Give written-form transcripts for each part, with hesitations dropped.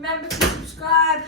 Remember to subscribe.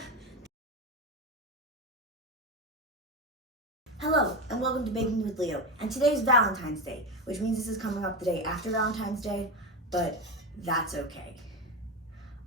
Hello, and welcome to Baking with Leo. And today's Valentine's Day, which means this is coming up the day after Valentine's Day, but that's okay.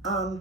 I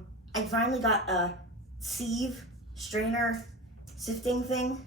finally got a sieve, strainer, sifting thing,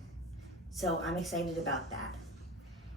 so I'm excited about that.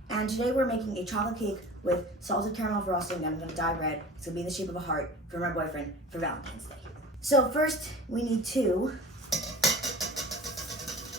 And today we're making a chocolate cake with salted caramel frosting that I'm gonna dye red. It's gonna be in the shape of a heart for my boyfriend for Valentine's Day. So first, we need to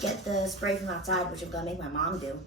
get the spray from outside, which I'm gonna make my mom do.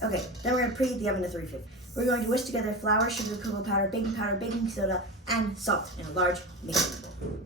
Okay, then we're gonna preheat the oven to 350. We're going to whisk together flour, sugar, cocoa powder, baking soda, and salt in a large mixing bowl.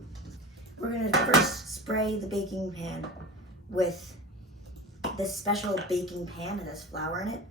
We're gonna first spray the baking pan with this special baking pan that has flour in it.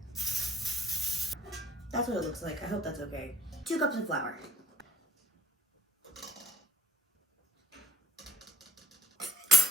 That's what it looks like. I hope that's okay. 2 cups of flour.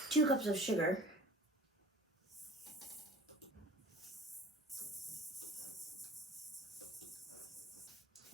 2 cups of sugar.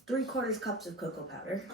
3/4 cups of cocoa powder.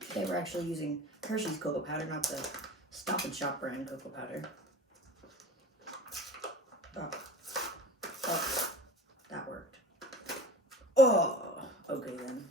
Today we're actually using Hershey's cocoa powder, not the Stop and Shop brand cocoa powder. Oh, that worked. Oh, okay then.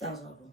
That was awful.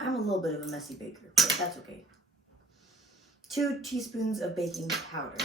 I'm a little bit of a messy baker, but that's okay. 2 teaspoons of baking powder.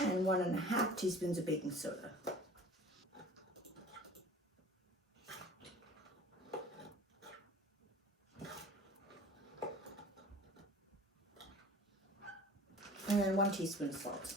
And 1.5 teaspoons of baking soda. And then 1 teaspoon of salt.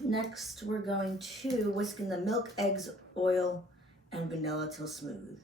Next, we're going to whisk in the milk, eggs, oil, and vanilla till smooth.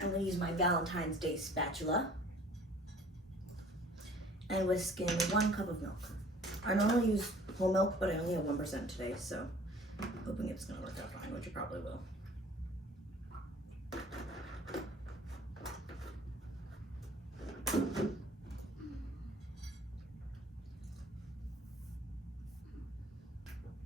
I'm going to use my Valentine's Day spatula and whisk in 1 cup of milk. I normally use whole milk, but I only have 1% today, so I'm hoping it's going to work out fine, which it probably will.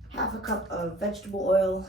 Half a cup of vegetable oil.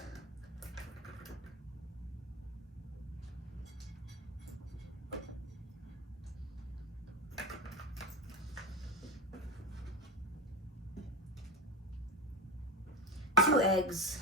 Two eggs.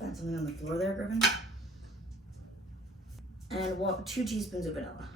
Found something on the floor there, Griffin. And 2 teaspoons of vanilla.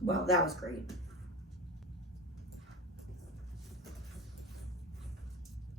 Wow, that was great.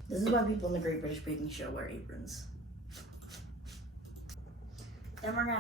This is why people in the Great British Baking Show wear aprons. Then we're gonna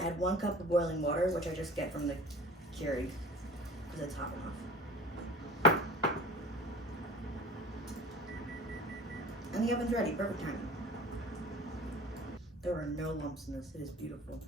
add 1 cup of boiling water, which I just get from the Keurig, because it's hot enough. And the oven's ready, perfect timing. There are no lumps in this, it is beautiful.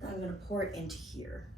Then I'm gonna pour it into here.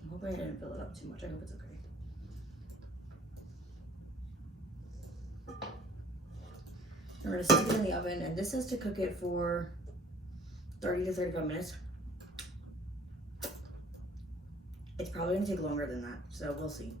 I'm hoping I didn't fill it up too much. I hope it's okay. We're gonna stick it in the oven, and this is to cook it for 30 to 35 minutes. It's probably gonna take longer than that, so we'll see.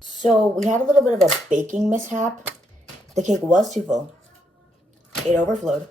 So we had a little bit of a baking mishap. The cake was too full. It overflowed.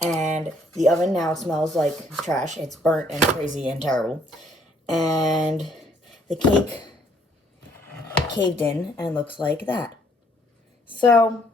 And the oven now smells like trash. It's burnt and crazy and terrible. And the cake caved in and looks like that. So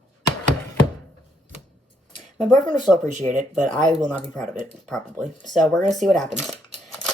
My boyfriend will still appreciate it, but I will not be proud of it, probably. So we're going to see what happens.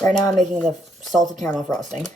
Right now I'm making the salted caramel frosting.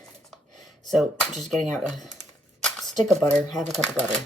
So just getting out a stick of butter, half a cup of butter.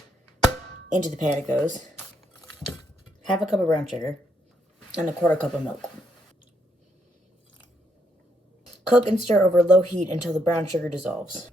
Into the pan it goes. Half a cup of brown sugar. And a quarter cup of milk. Cook and stir over low heat until the brown sugar dissolves.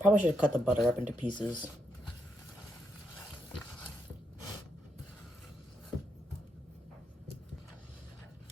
Probably should have cut the butter up into pieces.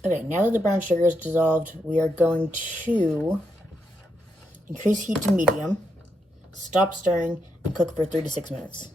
Okay, now that the brown sugar is dissolved, we are going to increase heat to medium, stop stirring, and cook for 3 to 6 minutes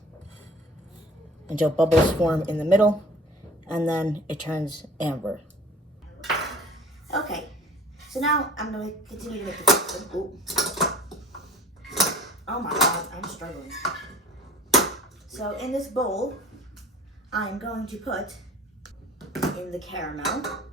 until bubbles form in the middle, and then it turns amber. Okay, so now I'm going to continue to make the frosting. Oh my god, I'm struggling. So in this bowl, I'm going to put in the caramel.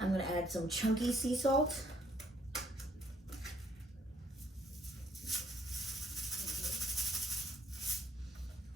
I'm going to add some chunky sea salt.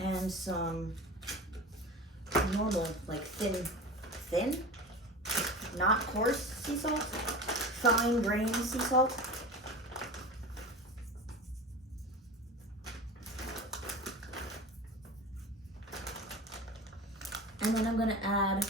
And some normal, like thin, not coarse sea salt, fine grained sea salt. And then I'm going to add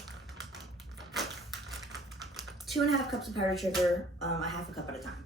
2.5 cups of powdered sugar, a half a cup at a time.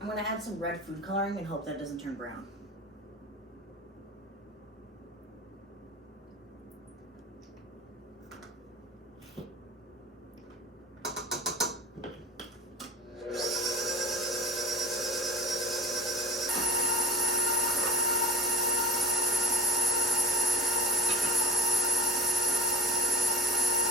I'm going to add some red food coloring and hope that it doesn't turn brown.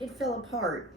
It fell apart.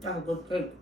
That looks good.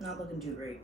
Not looking too great.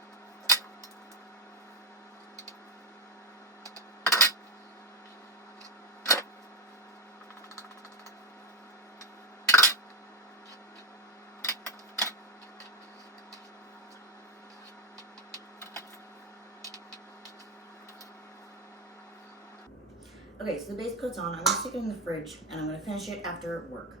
Okay, so the base coat's on. I'm gonna stick it in the fridge and I'm gonna finish it after work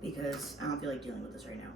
because I don't feel like dealing with this right now.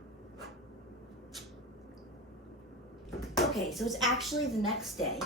Okay, so it's actually the next day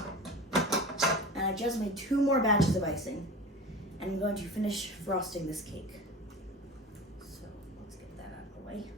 and I just made 2 more batches of icing and I'm going to finish frosting this cake. So let's get that out of the way.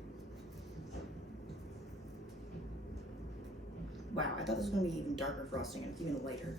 Wow, I thought this was gonna be even darker frosting and it's even lighter.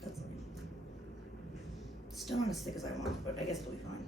That's lame. Still not as thick as I want, but I guess it'll be fine.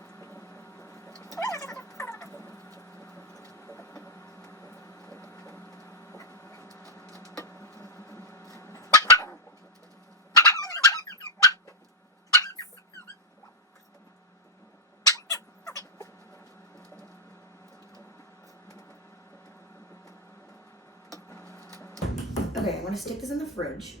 Okay, I'm gonna stick this in the fridge,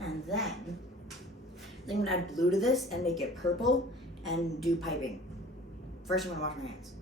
and then I'm gonna add blue to this and make it purple and do piping. First, I'm gonna wash my hands.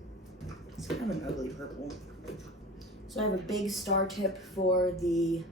It's kind of an ugly purple. So I have a big star tip for the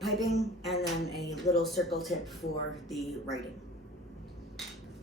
piping, and then a little circle tip for the writing.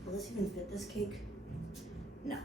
Will this even fit this cake? No.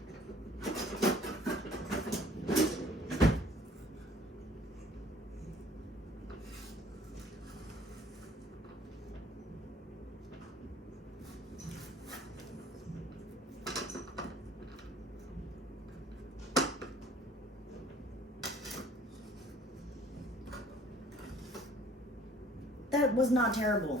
That was not terrible.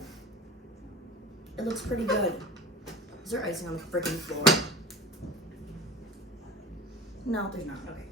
It looks pretty good. Is there icing on the freaking floor? No, there's not. Okay.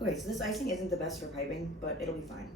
Okay, so this icing isn't the best for piping, but it'll be fine.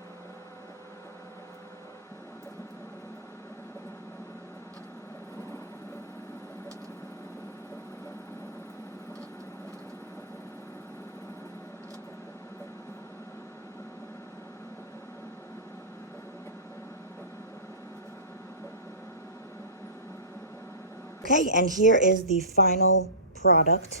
Okay, and here is the final product.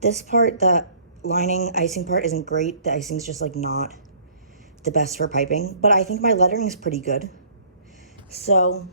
This part, the lining icing part, isn't great. The icing's just like not the best for piping, but I think my lettering is pretty good. So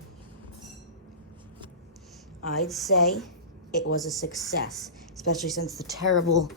I'd say it was a success, especially since the terrible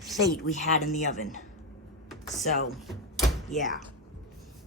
fate we had in the oven. So yeah,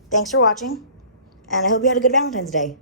thanks for watching, and I hope you had a good Valentine's Day.